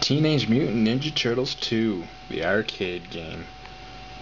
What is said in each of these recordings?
Teenage Mutant Ninja Turtles 2, the arcade game.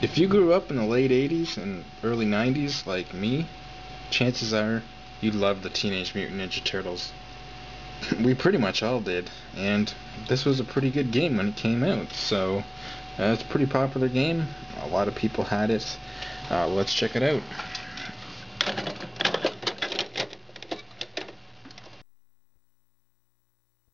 If you grew up in the late 80s and early 90s like me, chances are you loved the Teenage Mutant Ninja Turtles. We pretty much all did, and this was a pretty good game when it came out, so it's a pretty popular game. A lot of people had it. Let's check it out.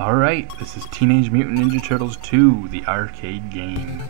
Alright, this is Teenage Mutant Ninja Turtles 2, the arcade game.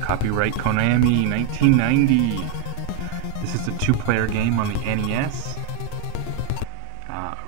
Copyright Konami, 1990. This is a two-player game on the NES.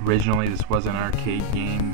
Originally this was an arcade game,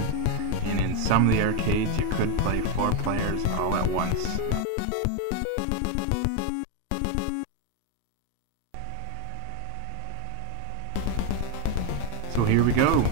and in some of the arcades you could play 4 players all at once. So here we go.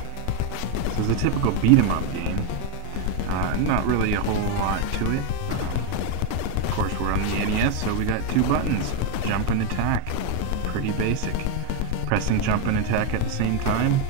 This is a typical beat-em-up game. Not really a whole lot to it. Of course we're on the NES, so we got 2 buttons, jump and attack. Pretty basic. Pressing jump and attack at the same time,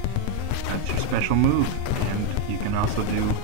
that's your special move. And you can also do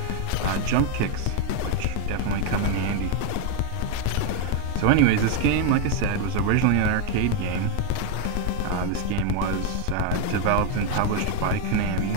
jump kicks, which definitely come in handy. So anyways, this game, like I said, was originally an arcade game. This game was developed and published by Konami.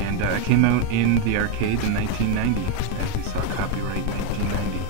And it came out in the arcades in 1990, as we saw, copyright 1990.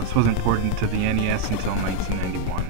This wasn't ported to the NES until 1991.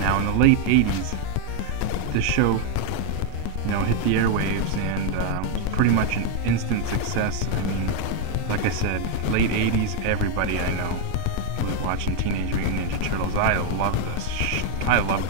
Now in the late 80s, this show, hit the airwaves and pretty much an instant success. I mean, like I said, late 80s, everybody I know was watching Teenage Mutant Ninja Turtles. I love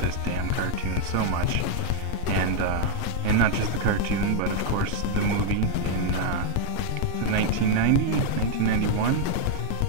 this damn cartoon so much, and not just the cartoon, but of course the movie in 1990, 1991.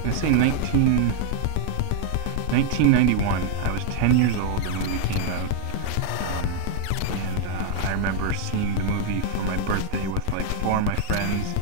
I say 1991. I was 10 years old. The movie came out, and I remember seeing the movie for my birthday with like 4 of my friends.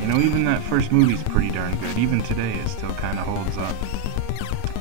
And even that first movie's pretty darn good. Even today, it still kind of holds up.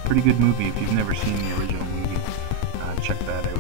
Pretty good movie. If you've never seen the original movie, check that out.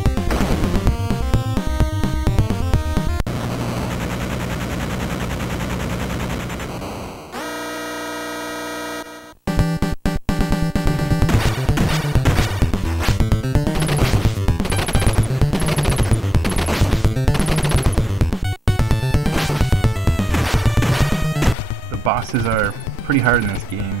Bosses are pretty hard in this game.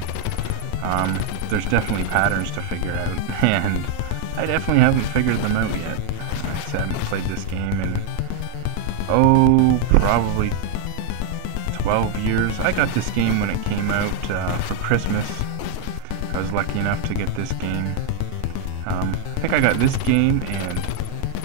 There's definitely patterns to figure out, and I definitely haven't figured them out yet. I haven't played this game in, probably 12 years. I got this game when it came out for Christmas. I was lucky enough to get this game. I think I got this game and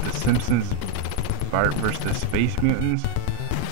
The Simpsons Bart vs. the Space Mutants.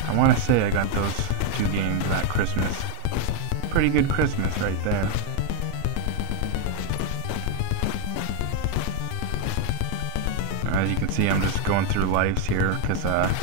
I want to say I got those 2 games that Christmas. Pretty good Christmas right there. As you can see, I'm just going through lives here because I'm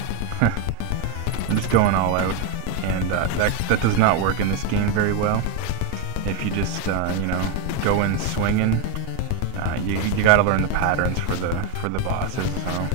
just going all out, and that does not work in this game very well. If you just go in swinging, you got to learn the patterns for the bosses. So.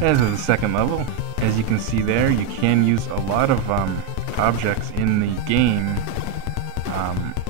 As of the second level, as you can see there, you can use a lot of objects in the game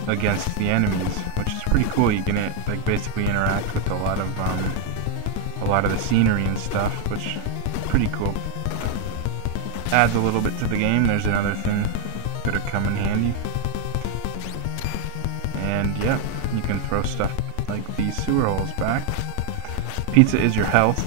against the enemies, which is pretty cool. You can like basically interact with a lot of the scenery and stuff, which is pretty cool. Adds a little bit to the game. There's another thing that could come in handy. And yeah, you can throw stuff like these sewer holes back. Pizza is your health.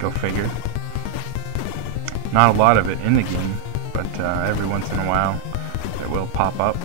Go figure. Not a lot of it in the game, but every once in a while it will pop up.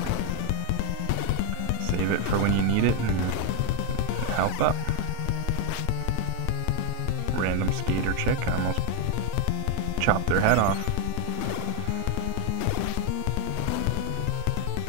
Save it for when you need it and health up. Random skater chick, I almost chopped their head off.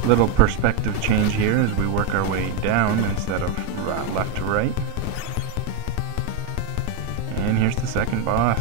Little perspective change here as we work our way down instead of left to right. And here's the second boss.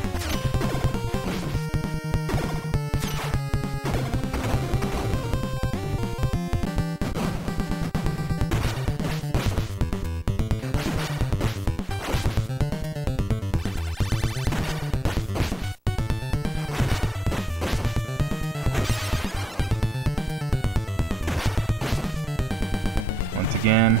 Again,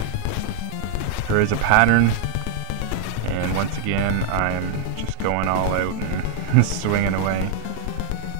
there is a pattern, and once again I'm just going all out and swinging away.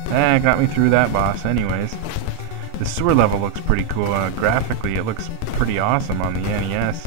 Got me through that boss anyways. The sewer level looks pretty cool. Graphically it looks pretty awesome on the NES.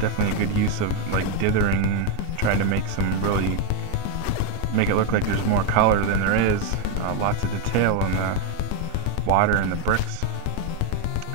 Definitely a good use of like dithering, trying to make it look like there's more color than there is. Lots of detail in the water and the bricks.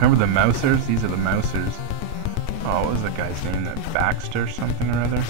Remember the Mousers? These are the Mousers. Oh, what was that guy's name? That Baxter something or other?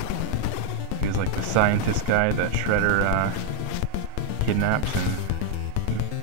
He was like the scientist guy that Shredder kidnaps and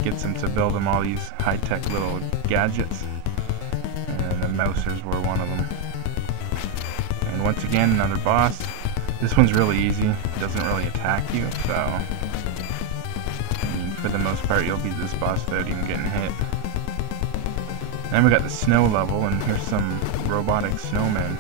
gets him to build him all these high-tech little gadgets. And the Mousers were one of them. And once again, another boss. This one's really easy. It doesn't really attack you, so I mean, for the most part you'll beat this boss without even getting hit. Then we got the snow level, and here's some robotic snowmen.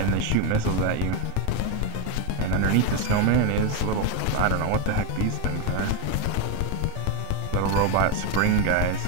And they shoot missiles at you. And underneath the snowman is little, I don't know what the heck these things are. Little robot spring guys.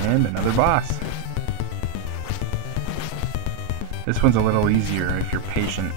And another boss. This one's a little easier if you're patient.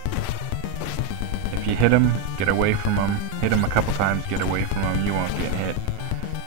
If you hit him, get away from him. Hit him a couple times, get away from him. You won't get hit.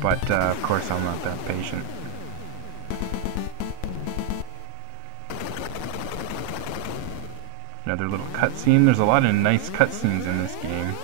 But of course I'm not that patient. Another little cutscene. There's a lot of nice cutscenes in this game.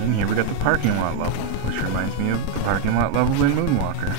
And here we got the parking lot level, which reminds me of the parking lot level in Moonwalker,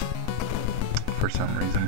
for some reason.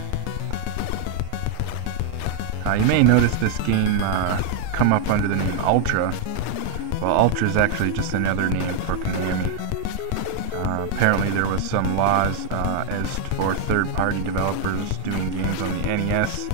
You may notice this game come up under the name Ultra. Well, Ultra is actually just another name for Konami. Apparently there was some laws as for third-party developers doing games on the NES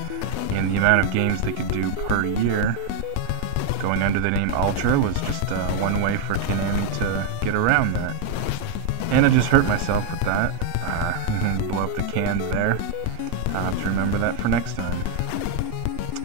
and the amount of games they could do per year. Going under the name Ultra was just one way for Konami to get around that. And I just hurt myself with that. Blow up the cans there. I'll have to remember that for next time.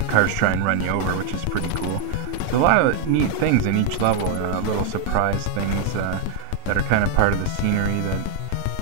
Cars try and run you over, which is pretty cool. There's a lot of neat things in each level, little surprise things that are kind of part of the scenery that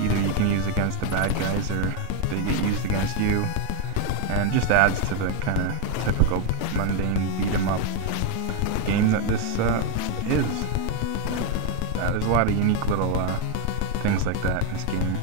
either you can use against the bad guys or they get used against you. And just adds to the kind of typical mundane beat-em-up game that this is. There's a lot of unique little things like that in this game.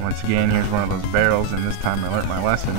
Once again, here's one of those barrels, and this time I learnt my lesson.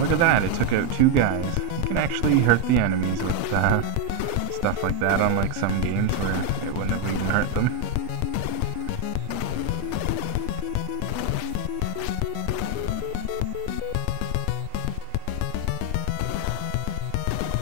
Look at that, it took out 2 guys. You can actually hurt the enemies with stuff like that, unlike some games where it wouldn't have even hurt them.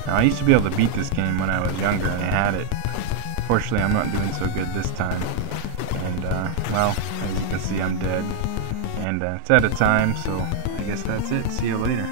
Now, I used to be able to beat this game when I was younger and I had it. Fortunately, I'm not doing so good this time. And, well, as you can see, I'm dead. And it's out of time, so I guess that's it. See you later.